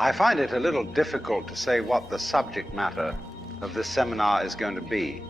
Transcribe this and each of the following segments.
I find it a little difficult to say what the subject matter of this seminar is going to be,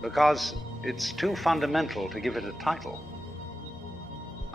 because it's too fundamental to give it a title.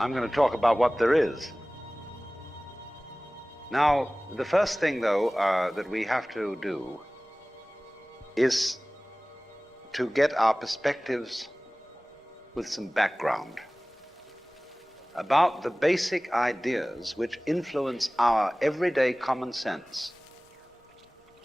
I'm going to talk about what there is. Now, the first thing, though, that we have to do is to get our perspectives with some background about the basic ideas which influence our everyday common sense,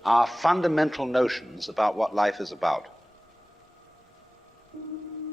our fundamental notions about what life is about.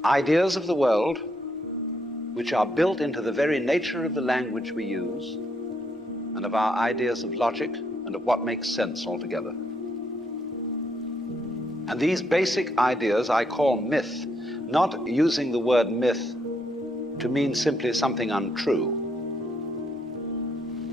Ideas of the world which are built into the very nature of the language we use and of our ideas of logic and of what makes sense altogether. And these basic ideas I call myth, not using the word myth to mean simply something untrue,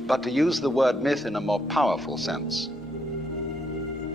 but to use the word myth in a more powerful sense.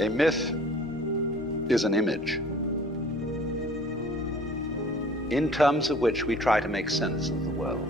A myth is an image in terms of which we try to make sense of the world.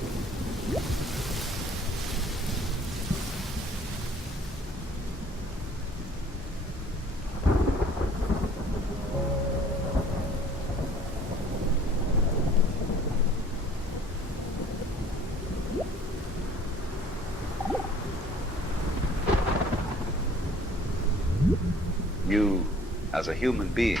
You, as a human being,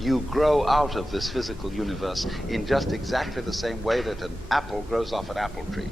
you grow out of this physical universe in just exactly the same way that an apple grows off an apple tree.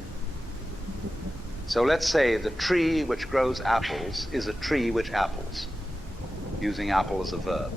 So let's say the tree which grows apples is a tree which apples, using apple as a verb.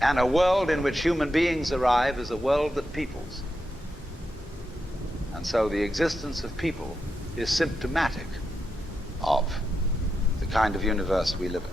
And a world in which human beings arrive is a world that peoples. And so the existence of people is symptomatic of the kind of universe we live in.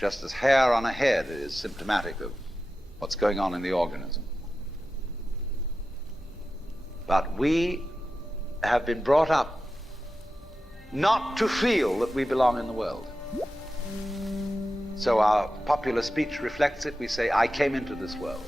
just as hair on a head is symptomatic of what's going on in the organism. But we have been brought up not to feel that we belong in the world. So our popular speech reflects it. We say, I came into this world.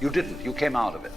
You didn't. You came out of it.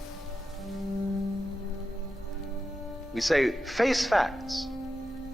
We say, face facts.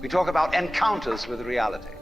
We talk about encounters with reality,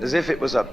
as if it was a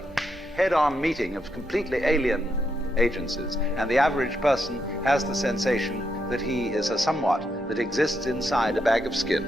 head-on meeting of completely alien agencies, and the average person has the sensation that he is a somewhat that exists inside a bag of skin,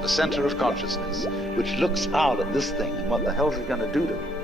the center of consciousness, which looks out at this thing, and what the hell is it going to do to me?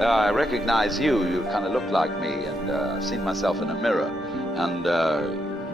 I recognize you. You kind of look like me, and I've seen myself in a mirror, and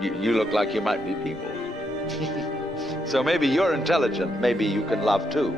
you look like you might be people. So maybe you're intelligent, maybe you can love too,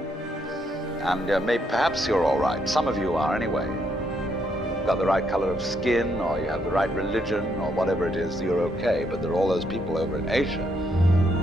and maybe perhaps you're all right. Some of you are anyway. You've got the right color of skin, or you have the right religion, or whatever it is, you're okay. But there are all those people over in Asia,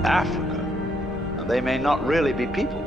Africa, and they may not really be people.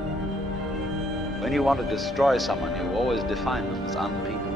When you want to destroy someone, you always define them as unpeople.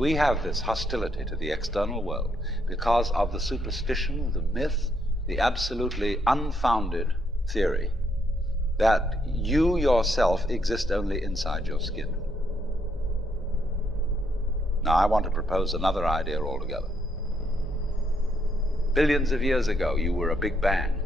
We have this hostility to the external world because of the superstition, the myth, the absolutely unfounded theory that you yourself exist only inside your skin. Now, I want to propose another idea altogether. Billions of years ago, you were a Big Bang.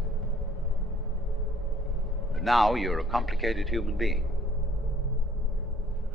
But now you're a complicated human being.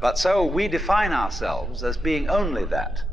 But so we define ourselves as being only that.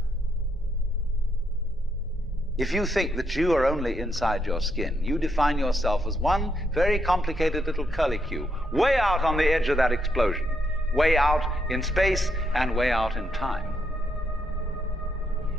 If you think that you are only inside your skin, you define yourself as one very complicated little curlicue, way out on the edge of that explosion, way out in space and way out in time.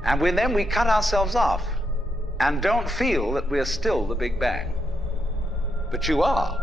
And then we cut ourselves off and don't feel that we're still the Big Bang. But you are.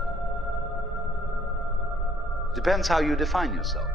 Depends how you define yourself.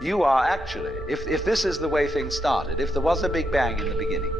You are actually, if this is the way things started, if there was a Big Bang in the beginning,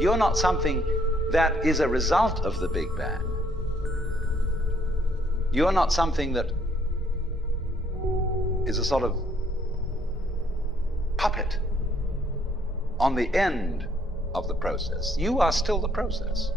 you're not something that is a result of the Big Bang. You're not something that is a sort of puppet on the end of the process. You are still the process.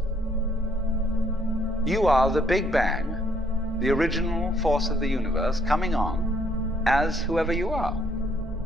You are the Big Bang, the original force of the universe coming on as whoever you are.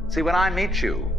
See, when I meet you,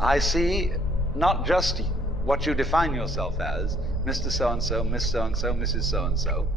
I see not just what you define yourself as, Mr. So-and-so, Miss So-and-so, Mrs. So-and-so.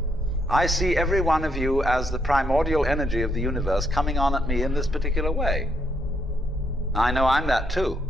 I see every one of you as the primordial energy of the universe coming on at me in this particular way. I know I'm that too.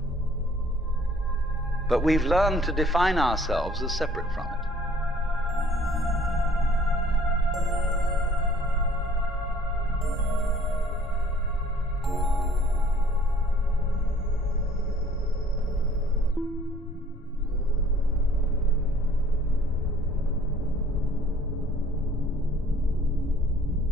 But we've learned to define ourselves as separate from it.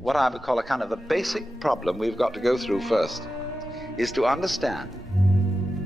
What I would call a kind of a basic problem we've got to go through first is to understand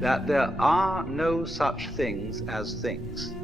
that there are no such things as things.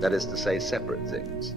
That is to say, separate things.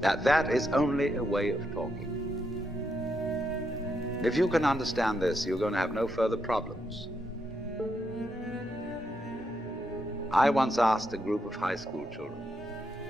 That is only a way of talking. If you can understand this, you're going to have no further problems. I once asked a group of high school children,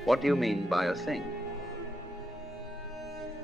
what do you mean by a thing?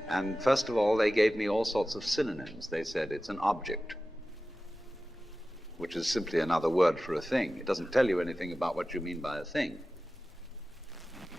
And first of all, they gave me all sorts of synonyms. They said it's an object, which is simply another word for a thing. It doesn't tell you anything about what you mean by a thing.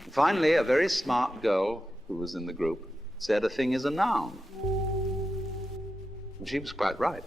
And finally, a very smart girl who was in the group said a thing is a noun. And she was quite right.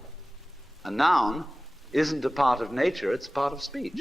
A noun isn't a part of nature, it's a part of speech.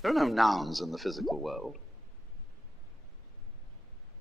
There are no nouns in the physical world.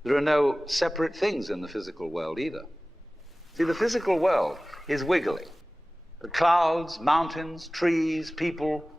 There are no separate things in the physical world either. See, the physical world is wiggly. The clouds, mountains, trees, people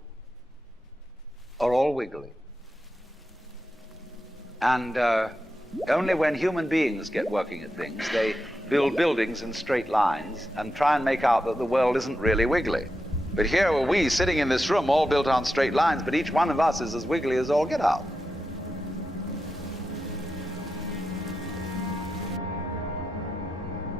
are all wiggly. And only when human beings get working at things, they build buildings in straight lines and try and make out that the world isn't really wiggly. But here are we sitting in this room all built on straight lines, but each one of us is as wiggly as all get out.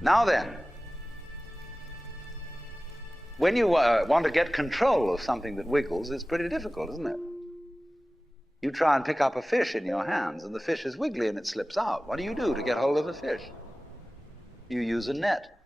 Now then, when you want to get control of something that wiggles, it's pretty difficult, isn't it? You try and pick up a fish in your hands, and the fish is wiggly and it slips out. What do you do to get hold of the fish? You use a net.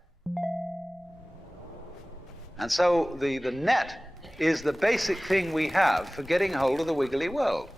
And so the net is the basic thing we have for getting hold of the wiggly world.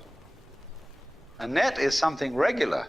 A net is something regular.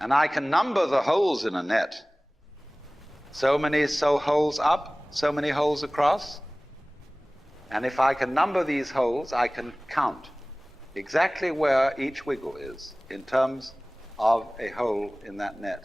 And I can number the holes in a net. So many holes up, so many holes across. And if I can number these holes, I can count exactly where each wiggle is in terms of a hole in that net.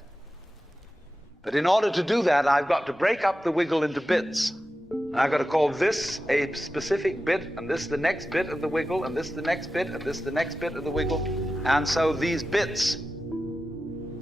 But in order to do that, I've got to break up the wiggle into bits. And I've got to call this a specific bit, and this the next bit of the wiggle, and this the next bit, and this the next bit of the wiggle. And so these bits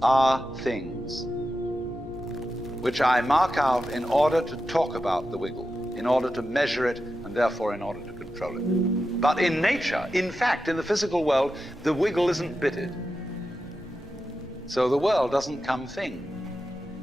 are things which I mark out in order to talk about the wiggle, in order to measure it, and therefore in order to control it. But in nature, in fact, in the physical world, the wiggle isn't bitted. So the world doesn't come thing.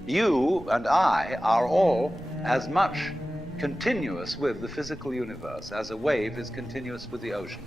You and I are all as much continuous with the physical universe as a wave is continuous with the ocean.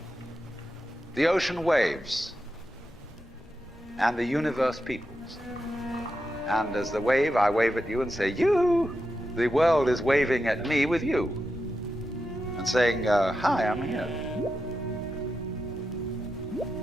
The ocean waves, and the universe peoples. And as the wave, I wave at you and say, you! The world is waving at me with you, and saying, hi, I'm here.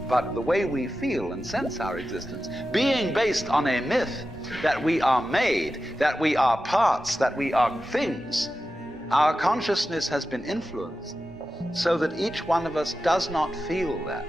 But the way we feel and sense our existence, being based on a myth that we are made, that we are parts, that we are things, our consciousness has been influenced so that each one of us does not feel that.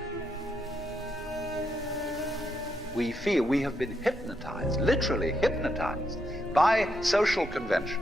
We feel we have been hypnotized, literally hypnotized, by social convention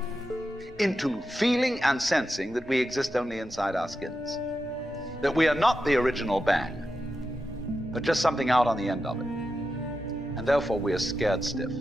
into feeling and sensing that we exist only inside our skins, that we are not the original bang, but just something out on the end of it. And therefore we are scared stiff.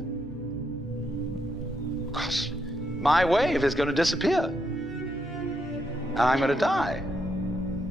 Because my wave is going to disappear, and I'm going to die,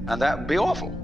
and that would be awful.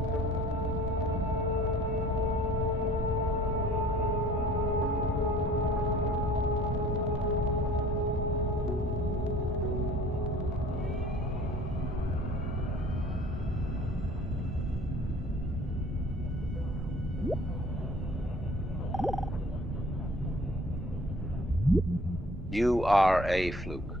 You are a fluke.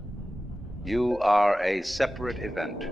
You are a separate event.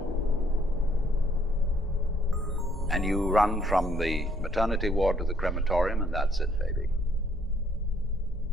And you run from the maternity ward to the crematorium, and that's it, baby.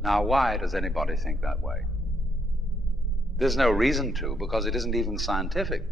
Now, why does anybody think that way? There's no reason to, because it isn't even scientific.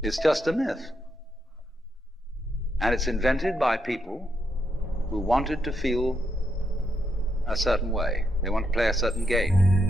It's just a myth. And it's invented by people who wanted to feel a certain way. They want to play a certain game.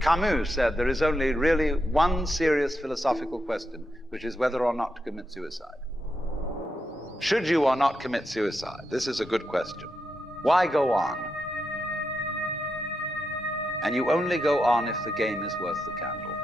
Camus said there is only really one serious philosophical question, which is whether or not to commit suicide. Should you or not commit suicide? This is a good question. Why go on? And you only go on if the game is worth the candle.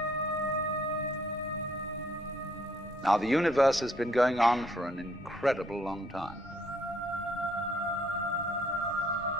Now, the universe has been going on for an incredible long time.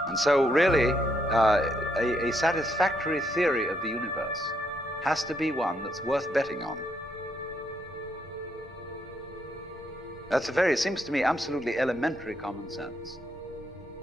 And so really, a satisfactory theory of the universe has to be one that's worth betting on. It seems to me, absolutely elementary common sense.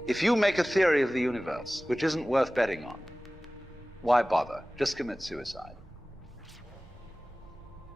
If you make a theory of the universe which isn't worth betting on, why bother? Just commit suicide.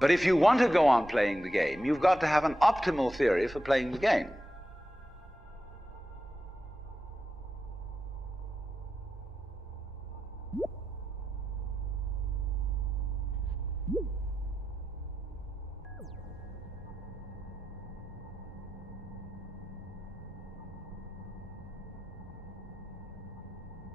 But if you want to go on playing the game, you've got to have an optimal theory for playing the game.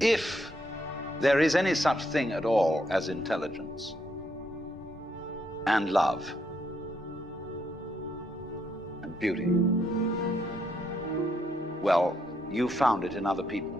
If there is any such thing at all as intelligence and love and beauty, well, you found it in other people.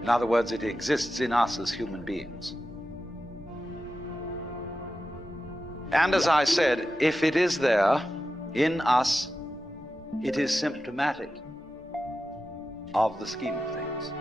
In other words, it exists in us as human beings. And as I said, if it is there in us, it is symptomatic of the scheme of things.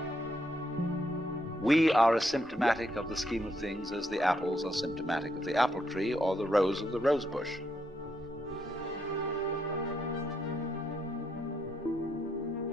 We are as symptomatic of the scheme of things as the apples are symptomatic of the apple tree or the rose of the rose bush.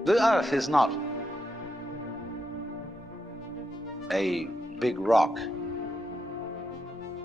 The earth is not a big rock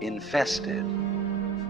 infested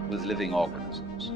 with living organisms,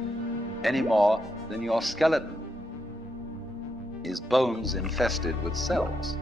any more than your skeleton is bones infested with cells.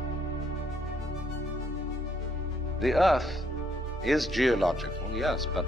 The earth is geological, yes, but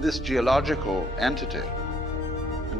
this geological entity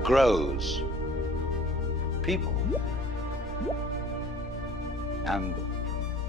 grows people. And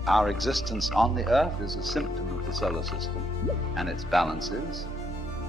our existence on the earth is a symptom of the solar system and its balances,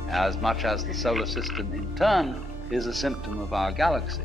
as much as the solar system in turn is a symptom of our galaxy.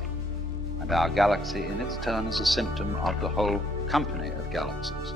And our galaxy in its turn is a symptom of the whole company of galaxies.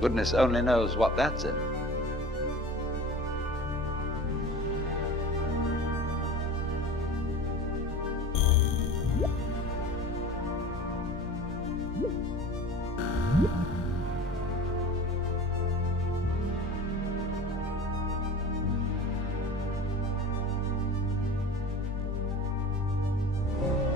Goodness only knows what that's in.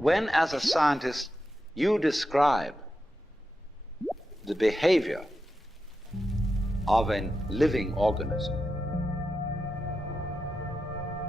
When, as a scientist, you describe the behavior of a living organism,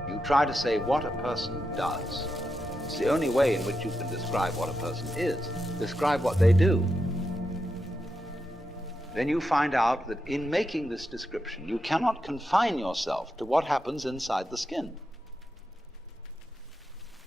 you try to say what a person does It's the only way in which you can describe what a person is. Describe what they do. Then you find out that in making this description, you cannot confine yourself to what happens inside the skin.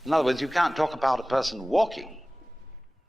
In other words, you can't talk about a person walking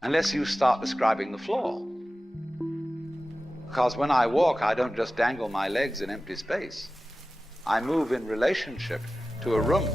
unless you start describing the floor. Because when I walk, I don't just dangle my legs in empty space. I move in relationship to a room.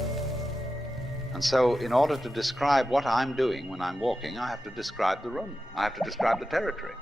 And so in order to describe what I'm doing when I'm walking, I have to describe the room. I have to describe the territory.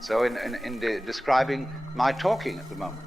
So in describing my talking at the moment,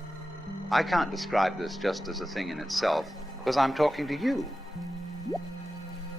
I can't describe this just as a thing in itself, because I'm talking to you.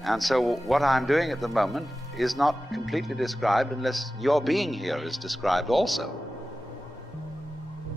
And so what I'm doing at the moment is not completely described unless your being here is described also.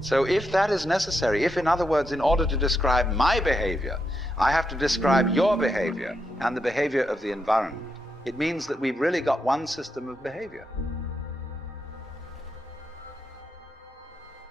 So if that is necessary, if in other words, in order to describe my behavior, I have to describe your behavior and the behavior of the environment, it means that we've really got one system of behavior.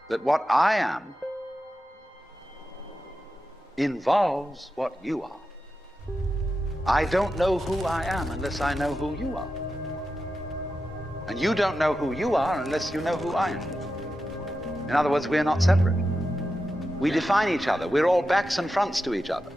That what I am involves what you are. I don't know who I am unless I know who you are. And you don't know who you are unless you know who I am. In other words, we're not separate. We define each other. We're all backs and fronts to each other.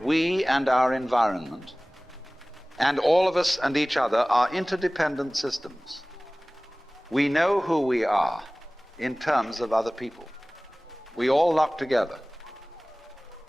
We and our environment, and all of us and each other, are interdependent systems. We know who we are in terms of other people. We all lock together.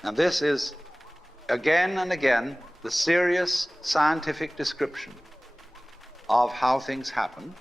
And this is, again and again, the serious scientific description of how things happen.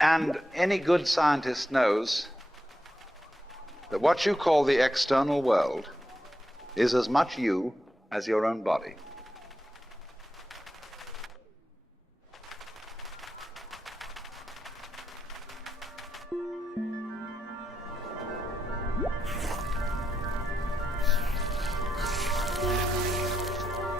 And any good scientist knows that what you call the external world is as much you as your own body.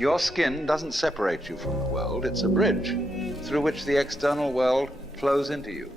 Your skin doesn't separate you from the world. It's a bridge through which the external world flows into you,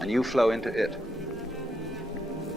and you flow into it.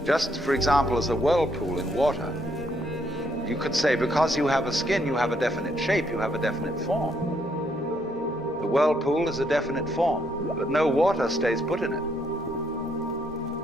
Just, for example, as a whirlpool in water, you could say, because you have a skin, you have a definite shape, you have a definite form. The whirlpool is a definite form, but no water stays put in it.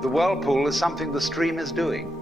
The whirlpool is something the stream is doing.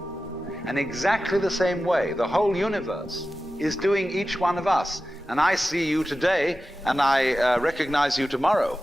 And exactly the same way, the whole universe is doing each one of us. And I see you today, and I recognize you tomorrow,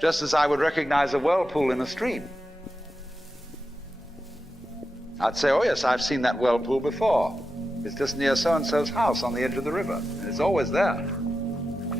just as I would recognize a whirlpool in a stream. I'd say, oh yes, I've seen that whirlpool before. It's just near so-and-so's house on the edge of the river, and it's always there.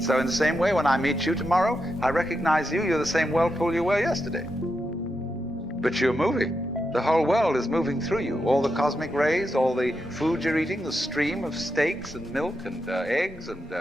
So in the same way, when I meet you tomorrow, I recognize you, you're the same whirlpool you were yesterday. But you're moving. The whole world is moving through you. All the cosmic rays, all the food you're eating, the stream of steaks and milk and eggs and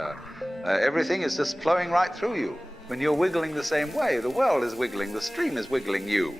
everything is just flowing right through you. When you're wiggling the same way, the world is wiggling, the stream is wiggling you.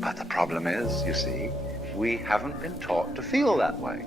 But the problem is, you see, we haven't been taught to feel that way.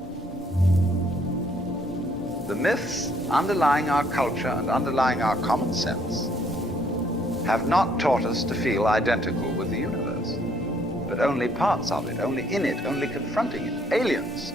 The myths underlying our culture and underlying our common sense have not taught us to feel identical with the universe, but only parts of it, only in it, only confronting it, aliens.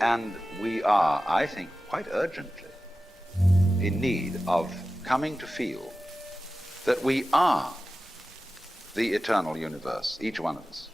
And we are, I think, quite urgently in need of coming to feel that we are the eternal universe, each one of us.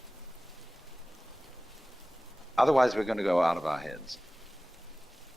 Otherwise, we're going to go out of our heads.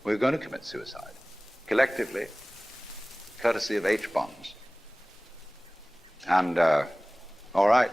We're going to commit suicide, collectively, courtesy of H-bombs. And, all right,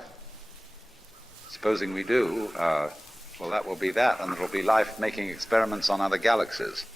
supposing we do, well, that will be that, and it'll be life making experiments on other galaxies.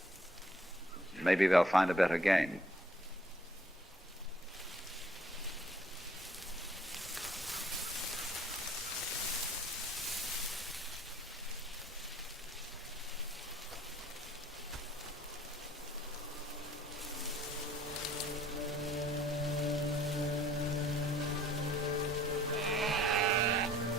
Maybe they'll find a better game.